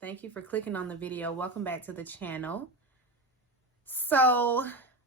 Thank you for clicking on the video. Welcome back to the channel. So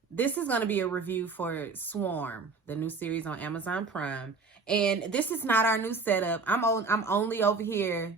this is going to be a review for Swarm, the new series on Amazon Prime. And this is not our new setup. I'm only over here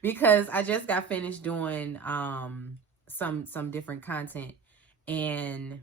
because I just got finished doing some different content, and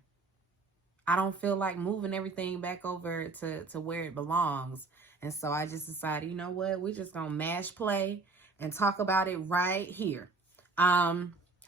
I don't feel like moving everything back over to where it belongs. And so I just decided, you know what, we're just gonna mash play and talk about it right here. I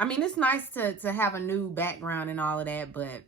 mean, it's nice to have a new background and all of that, but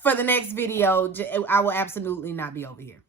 for the next video, I will absolutely not be over here.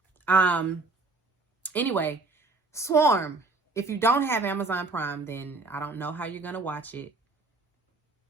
Anyway, Swarm. If you don't have Amazon Prime, then I don't know how you're gonna watch it.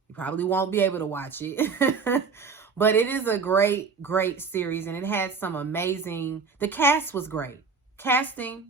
You probably won't be able to watch it. But it is a great series, and it had some amazing, the cast was great. Casting,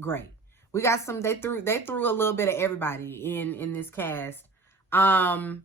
great. We got some, they threw a little bit of everybody in this cast. And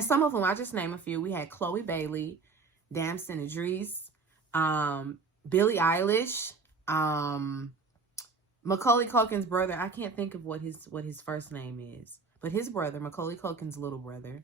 some of them, I'll just name a few. We had Chloe Bailey, Damson Idris, Billie Eilish, Macaulay Culkin's brother. I can't think of what his first name is, but his brother, Macaulay Culkin's little brother.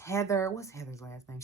Heather, what's Heather's last name?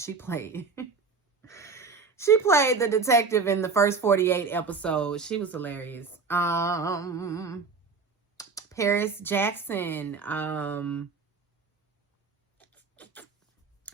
She played the detective in the first 48 episodes. She was hilarious. Paris Jackson. I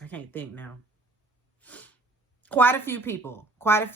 can't think now. Quite a few people. Quite a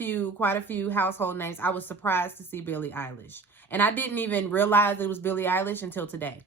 few household names. I was surprised to see Billie Eilish. And I didn't even realize it was Billie Eilish until today.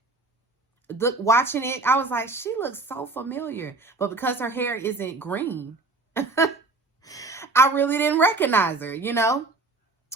Watching it, I was like, she looks so familiar. But because her hair isn't green, I really didn't recognize her, you know?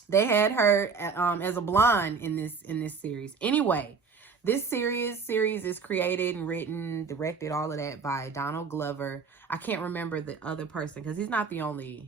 They had her as a blonde in this series. Anyway, this series is created and written, directed, all of that by Donald Glover. I can't remember the other person because he's not the only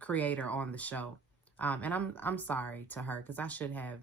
creator on the show. And I'm sorry to her because I should have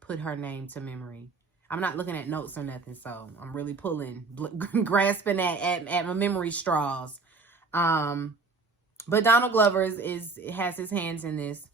put her name to memory. I'm not looking at notes or nothing, so I'm really grasping at my memory straws. But Donald Glover has his hands in this,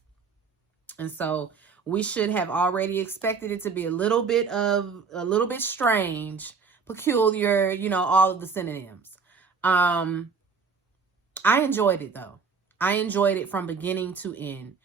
and so we should have already expected it to be a little bit strange, peculiar, you know, all of the synonyms. I enjoyed it though. I enjoyed it from beginning to end.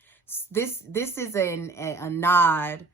This is a nod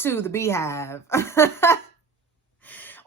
to the Beehive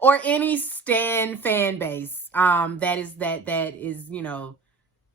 or any Stan fan base that is, you know,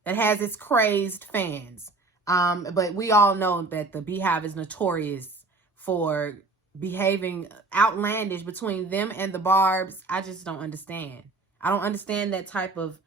that has its crazed fans. But we all know that the Beehive is notorious for behaving outlandish between them and the Barbs. I just don't understand. I don't understand that type of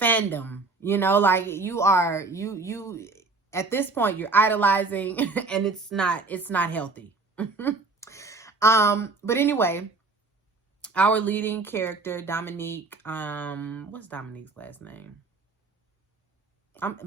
fandom, you know, like you at this point you're idolizing and it's not healthy. But anyway, our leading character, Dominique, what's Dominique's last name?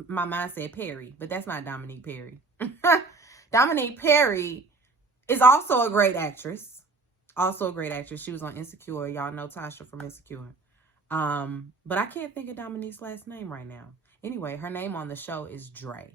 My mind said Perry, but that's not Dominique Perry. Dominique Perry is also a great actress. She was on Insecure. Y'all know Tasha from Insecure. But I can't think of Dominique's last name right now. Anyway, her name on the show is Dre.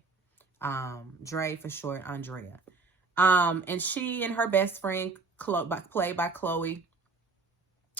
Dre for short, Andrea. And she and her best friend, played by Chloe,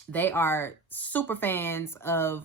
they are super fans of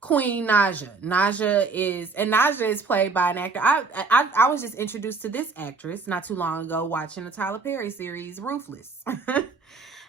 Queen Naija. Naija is played by an actor. I was just introduced to this actress not too long ago watching the Tyler Perry series Ruthless. And I'm like, okay,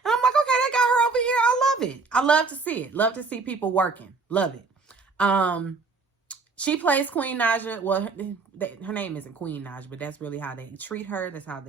they got her over here. I love it. I love to see it. Love to see people working. Love it. She plays Queen Naija. Well, her name isn't Queen Naija, but that's really how they treat her. That's how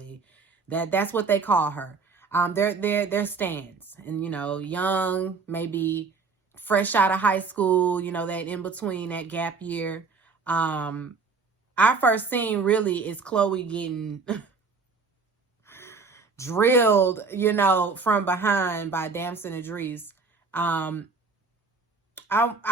that's what they call her. They're stans, and you know, young, maybe fresh out of high school, you know, that in between, that gap year. Our first scene really is Chloe getting drilled, you know, from behind by Damson Idris. I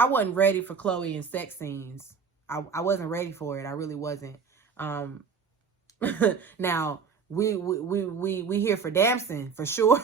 wasn't ready for Chloe in sex scenes. I wasn't ready for it. I really wasn't. Now we here for Damson for sure.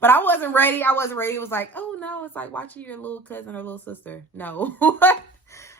But I wasn't ready. It was like, oh no, it's like watching your little cousin or little sister. No.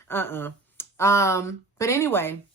But anyway,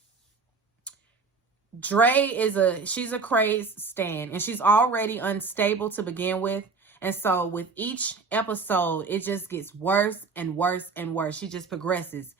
Dre she's a crazed stan, and she's already unstable to begin with. And so with each episode, it just gets worse and worse and worse. She just progresses.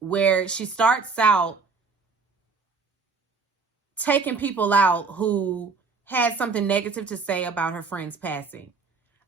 Where she starts out taking people out who had something negative to say about her friend's passing.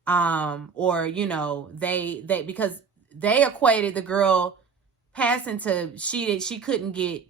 Or, you know, they because they equated the girl passing to she couldn't get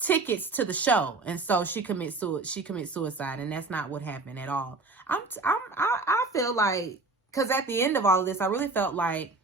tickets to the show, and so she commits suicide, and that's not what happened at all. I feel like, because at the end of all of this, I really felt like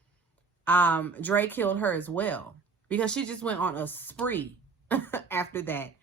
Dre killed her as well, because she just went on a spree after that.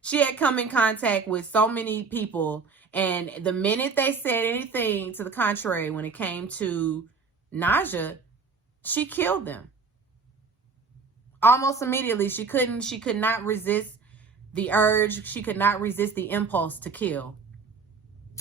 She had come in contact with so many people, and the minute they said anything to the contrary when it came to Naja, she killed them. Almost immediately. She could not resist the urge. She could not resist the impulse to kill.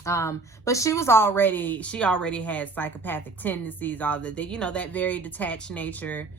But she already had psychopathic tendencies, all that, you know, that very detached nature,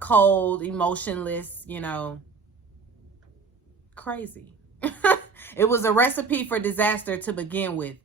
cold, emotionless, you know, crazy. It was a recipe for disaster to begin with.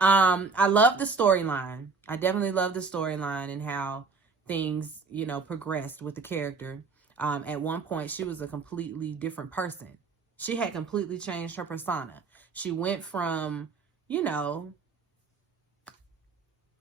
I love the storyline. I definitely love the storyline and how things, you know, progressed with the character. At one point, she was a completely different person. She had completely changed her persona. She went from, you know,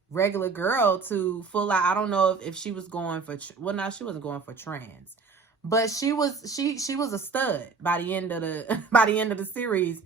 regular girl to full out. I don't know if she was going for, well, no, she wasn't going for trans, but she was a stud by the end of the series.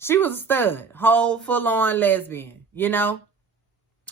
She was a stud, whole full on lesbian, you know.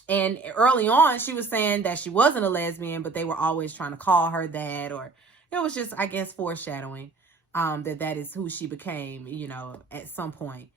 And early on, she was saying that she wasn't a lesbian, but they were always trying to call her that, or it was just, I guess, foreshadowing that is who she became, you know, at some point.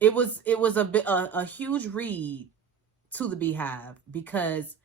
It was a huge read to the Beehive, because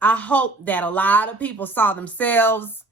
I hope that a lot of people saw themselves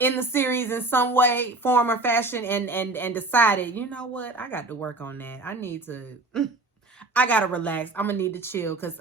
in the series in some way, form, or fashion, and decided, you know what, I got to work on that. I gotta relax. I'm gonna need to chill, because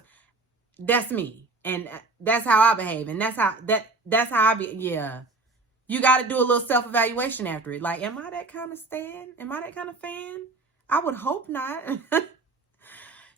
that's me, and that's how I behave, and that's how I be. Yeah, you got to do a little self-evaluation after it. Like, am I that kind of stan? Am I that kind of fan? I would hope not.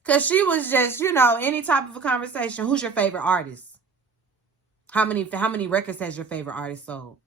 Because she was just, you know, any type of a conversation. Who's your favorite artist? How many records has your favorite artist sold?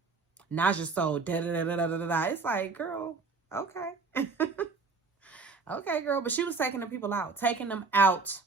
Naja sold da da da da da da. It's like, girl, okay. Okay, girl. But she was taking the people out. Taking them out.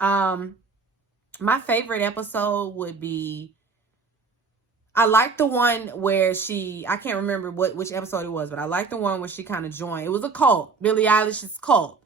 My favorite episode would be, I like the one where I can't remember which episode it was, but I like the one where she kind of joined. It was a cult, Billie Eilish's cult.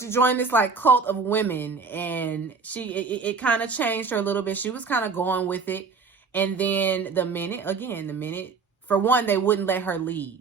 She joined this like cult of women, and it kind of changed her a little bit. She was kind of going with it. And then the minute, for one, they wouldn't let her leave.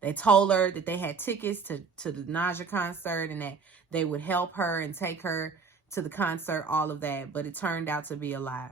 They told her that they had tickets to the Naja concert, and that they would help her and take her to the concert, all of that. But it turned out to be a lie.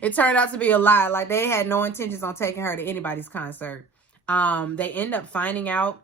It turned out to be a lie. Like, they had no intentions on taking her to anybody's concert. They end up finding out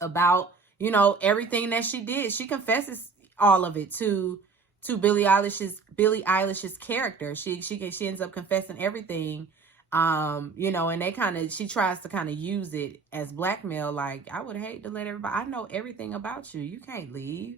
about, you know, everything that she did. She confesses all of it to Billie Eilish's character. She ends up confessing everything. You know, and she tries to kind of use it as blackmail. Like, I would hate to let everybody, I know everything about you. You can't leave.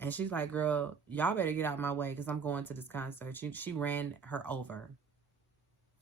And she's like, girl, y'all better get out of my way, because I'm going to this concert. She ran her over.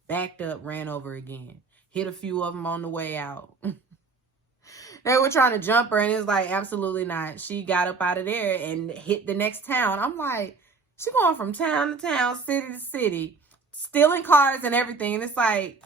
Backed up, ran over again. Hit a few of them on the way out. They were trying to jump her, and it's like, absolutely not. She got up out of there and hit the next town. I'm like, she's going from town to town, city to city, stealing cars and everything. And it's like,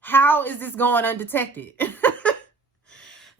how is this going undetected?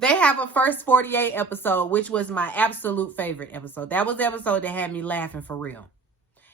They have a First 48 episode, which was my absolute favorite episode. That was the episode that had me laughing for real.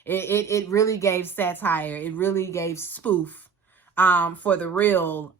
It really gave satire. It really gave spoof for the real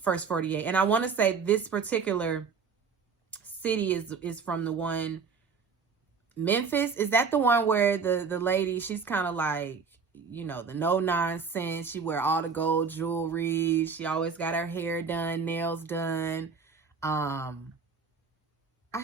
First 48. And I want to say this particular city is from the one, Memphis. Is that the one where the lady, she's kind of like, you know, the no nonsense. She wear all the gold jewelry. She always got her hair done, nails done. I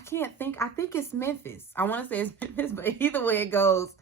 can't think. I think it's Memphis. I want to say it's Memphis, but either way it goes,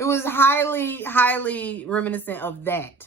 It was highly, highly reminiscent of that.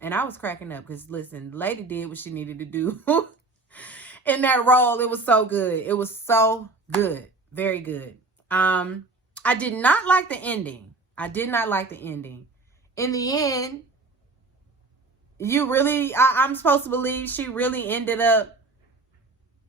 And I was cracking up because, listen, the lady did what she needed to do in that role. It was so good. It was so good. Very good. I did not like the ending. I did not like the ending. In the end, I'm supposed to believe she really ended up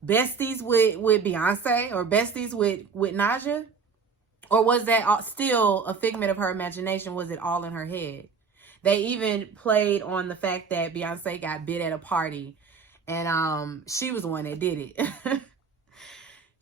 besties with Beyonce or besties with Naja? Or was that still a figment of her imagination? Was it all in her head? They even played on the fact that Beyonce got bit at a party, and she was the one that did it.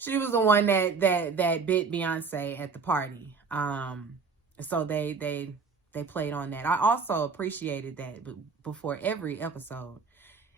She was the one that bit Beyonce at the party. So they played on that. I also appreciated that before every episode.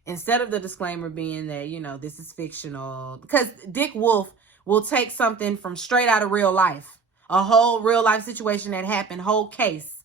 Instead of the disclaimer being that, you know, this is fictional, because Dick Wolf will take something from straight out of real life, a whole real life situation that happened, whole case,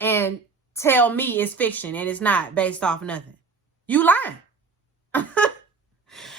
and tell me it's fiction and it's not based off nothing. You lying.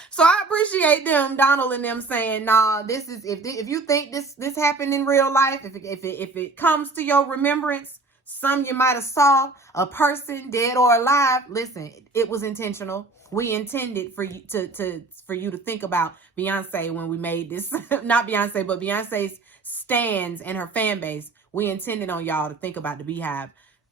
So I appreciate them, Donald and them, saying, nah, this is, if you think this happened in real life, if it comes to your remembrance, some you might have saw, a person dead or alive, listen, it was intentional. We intended for you to think about Beyonce when we made this. Not Beyonce, but Beyonce's stans and her fan base. We intended on y'all to think about the Beehive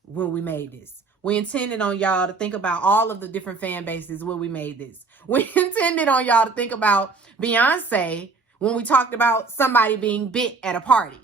when we made this. We intended on y'all to think about all of the different fan bases when we made this. We intended on y'all to think about Beyonce when we talked about somebody being bit at a party.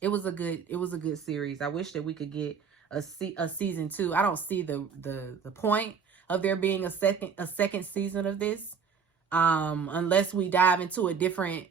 It was a good series. I wish that we could get a season 2. I don't see the point of there being a second season of this, unless we dive into a different.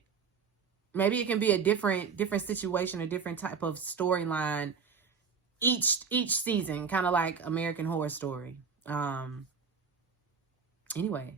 Maybe it can be a different situation, a different type of storyline each season, kind of like American Horror Story. Anyway,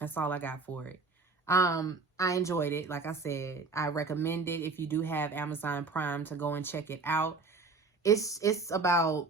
that's all I got for it. I enjoyed it. Like I said, I recommend it if you do have Amazon Prime to go and check it out. It's about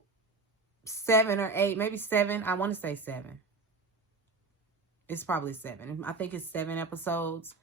7 or 8, maybe 7. I want to say 7. It's probably 7. I think it's 7 episodes.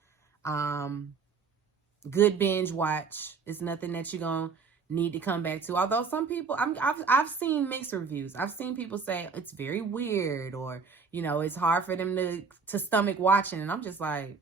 Good binge watch. It's nothing that you're gonna need to come back to. Although some people, I've seen mixed reviews. I've seen people say it's very weird, or, you know, it's hard for them to stomach watching. And I'm just like,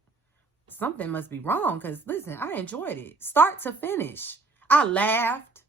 something must be wrong. Because listen, I enjoyed it, start to finish. I laughed.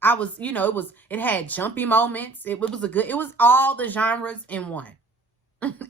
I was, you know, it had jumpy moments. It was all the genres in one.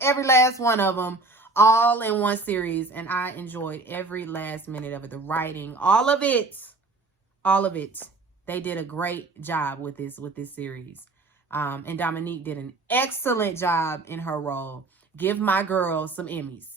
Every last one of them, all in one series. And I enjoyed every last minute of it. The writing, all of it. They did a great job with this series. And Dominique did an excellent job in her role. Give my girl some Emmys.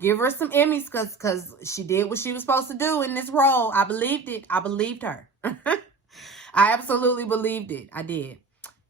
Give her some Emmys because she did what she was supposed to do in this role. I believed it. I believed her. I absolutely believed it. I did.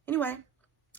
Anyway,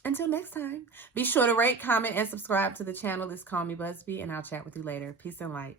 until next time, be sure to rate, comment, and subscribe to the channel. It's Call Me Busby, and I'll chat with you later. Peace and light.